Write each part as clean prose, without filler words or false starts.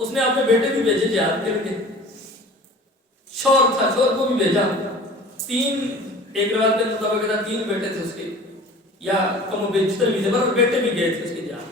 اس نے اپنے بیٹے بھی بھیجے جہاد کے لیے، شور تھا، شور کو بھی بھیجا، ایک روایت کے مطابق کہتا 3 بیٹے تھے اس کے، یا کم و بیش جتنے بھی تھے، پر بیٹے بھی گئے تھے اس کے جہاد،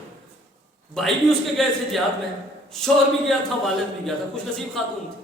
بھائی بھی اس کے گئے تھے جہاد میں، شوہر بھی گیا تھا، والد بھی گیا تھا، خوش نصیب خاتون تھی،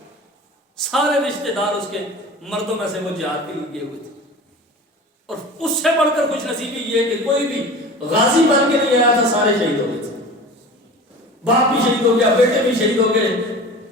سارے رشتہ دار اس کے مردوں میں سے وہ جہاد کے لیے گئے ہوئے تھے۔ اور اس سے بڑھ کر خوش نصیبی یہ کہ کوئی بھی غازی بن کے نہیں آیا تھا، سارے شہید ہو گئے تھے، باپ بھی شہید ہو گیا، بیٹے بھی شہید ہو گئے،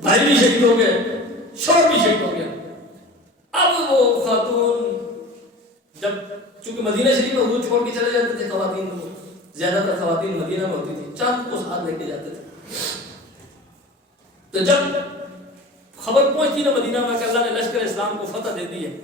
بھائی بھی شہید ہو گئے، شوہر بھی شہید ہو گیا۔ اب وہ خاتون جب چونکہ مدینہ شریف میں حضور چھوڑ کے چلے جاتے تھے، خواتین کو زیادہ تر خواتین مدینہ میں ہوتی تھی، چاند کو ساتھ لے کے جاتے تھے، تو جب خبر پہنچتی نا مدینہ میں کہ اللہ نے لشکر اسلام کو فتح دے دی ہے،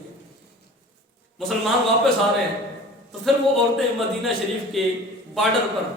مسلمان واپس آ رہے ہیں، تو پھر وہ عورتیں مدینہ شریف کے بارڈر پر،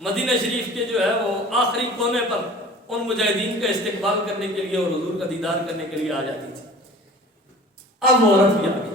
مدینہ شریف کے جو ہے وہ آخری کونے پر ان مجاہدین کا استقبال کرنے کے لیے اور حضور کا دیدار کرنے کے لیے آ جاتی تھی۔ اب وہ عورت بھی آ گئی،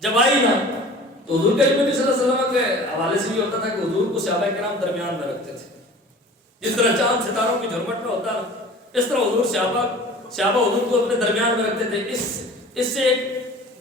جب آئی نا تو حضور کے نبی صلی اللہ علیہ وسلم کے حوالے سے یہ ہوتا تھا کہ حضور کو صحابہ کرام درمیان میں رکھتے تھے، جس طرح چاند ستاروں کی جھرمٹ میں ہوتا ہے اس طرح حضور صحابہ حضور کو اپنے درمیان میں رکھتے تھے۔ اس سے ایک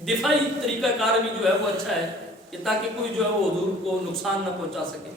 دفاعی طریقہ کار بھی جو ہے وہ اچھا ہے کہ تاکہ کوئی جو ہے وہ حضور کو نقصان نہ پہنچا سکے۔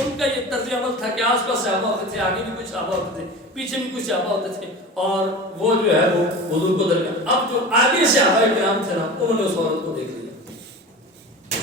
ان کا یہ طرز عمل تھا کہ آس پاس صحابہ ہوتے تھے، آگے بھی کچھ صحابہ ہوتے تھے، پیچھے بھی کچھ صحابہ ہوتے تھے، اور وہ جو ہے وہ حضور کو درمیان۔ اب جو آگے صحابہ کرام تھے نا انہوں نے اس عورت کو دیکھ لیا،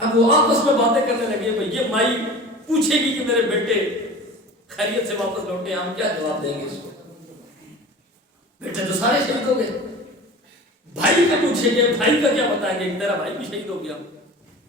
اب وہ آپس میں باتیں کرنے لگے، بھائی یہ مائی پوچھے گی کہ میرے بیٹے خیریت سے واپس لوٹے، ہم کیا جواب دیں گے اس کو؟ بیٹے تو سارے شہید ہو گئے، بھائی کا پوچھیں گے، بھائی کا کیا بتائیں گے کہ تیرا بھائی بھی شہید ہو گیا،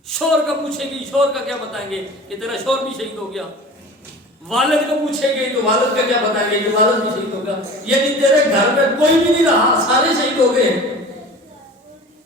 شوہر کا پوچھیں گے، شوہر کا کیا بتائیں گے کہ تیرا شوہر بھی شہید ہو گیا، والد کا پوچھیں گے تو والد کا کیا بتائیں گے کہ والد بھی شہید ہو گیا، یعنی تیرے گھر میں کوئی بھی نہیں رہا، سارے شہید ہو گئے۔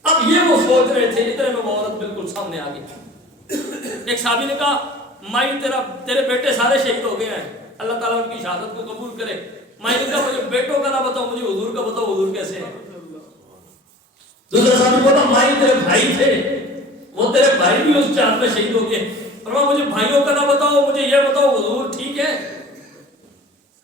اب یہ وہ سوچ رہے تھے، اتنے میں وہ عورت بالکل سامنے آ گئی۔ ایک صحابی نے کہا مائی تیرے بیٹے سارے شہید ہو گئے ہیں، اللہ تعالیٰ ان کی شہادت کو قبول کرے۔ مائی نے کہا مجھے بیٹوں کا نہ بتاؤ، مجھے حضور کا بتاؤ، حضور کیسے ہیں؟ دوسرا صحابی بولا مائی تیرے بھائی تھے، وہ تیرے بھائی بھی اس جہاد میں شہید ہو گئے، فرمایا مجھے بھائیوں کا نہ بتاؤ، مجھے یہ بتاؤ حضور ٹھیک ہے؟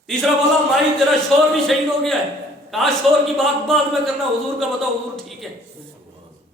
تیسرا بولا مائی تیرا شوہر بھی شہید ہو گیا ہے، کہا شوہر کی بات بعد میں کرنا، حضور کا بتاؤ، حضور ٹھیک ہے؟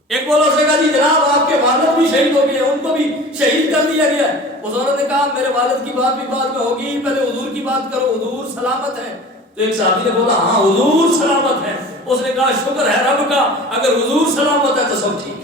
ایک بولا اس نے کہا جی جناب آپ کے والد بھی شہید ہو گئے، ان کو بھی شہید کر دیا گیا ہے۔ اس عورت نے کہا میرے والد کی بات بھی بعد میں ہوگی، پہلے حضور کی بات کرو، حضور سلامت ہے۔ تو ایک صحابی نے بولا ہاں حضور سلامت ہے۔ اس نے کہا شکر ہے رب کا، اگر حضور سلامت ہے تو سب ٹھیک ہے،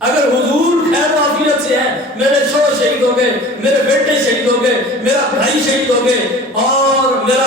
اگر حضور خیر و عافیت سے ہے، میرے شوہر شہید ہو گئے، میرے بیٹے شہید ہو گئے، میرا بھائی شہید ہو گئے اور میرا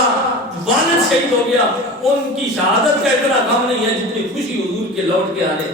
والد شہید ہو گیا، ان کی شہادت کا اتنا غم نہیں ہے جتنی خوشی حضور کے لوٹ کے آنے،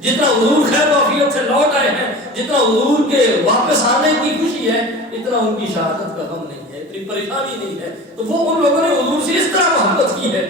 جتنا حضور خیر و عافیت سے لوٹ آئے ہیں، جتنا حضور کے واپس آنے کی خوشی ہے، اتنا ان کی شہادت کا غم نہیں ہے، اتنی پریشانی نہیں ہے۔ تو وہ ان لوگوں نے حضور سے اس طرح محبت کی ہے۔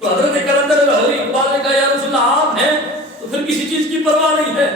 تو حضرت کلندر لاہوری اقبال نے کہا یا رسول اللہ آپ ہیں تو پھر کسی چیز کی پرواہ نہیں ہے۔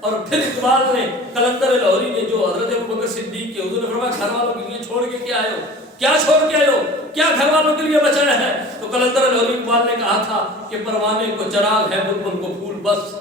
اور پھر اقبال نے کلندر لاہوری نے جو حضرت ابوبکر صدیق کے حضور نے فرمایا گھر والوں کے لیے چھوڑ کے کیا آئے ہو، کیا چھوڑ کے آئے ہو، کیا گھر والوں کے لیے بچایا ہے؟ تو کلندر لاہوری اقبال نے کہا تھا کہ پروانے کو چراغ ہے بلبل کو پھول بس۔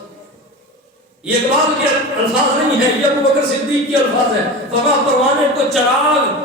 یہ اقبال کے الفاظ نہیں ہے، یہ ابوبکر صدیق کے الفاظ ہیں۔ فرمایا پروانے کو چراغ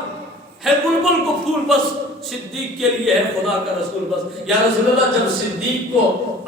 ہے بلبل کو پھول بس، صدیق کے لیے ہے خدا کا رسول بس۔ یا رسول اللہ جب صدیق کو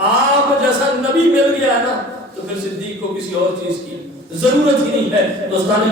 آپ جیسا نبی مل گیا ہے نا تو پھر صدیق کو کسی اور چیز کی ضرورت ہی نہیں ہے۔ دوستان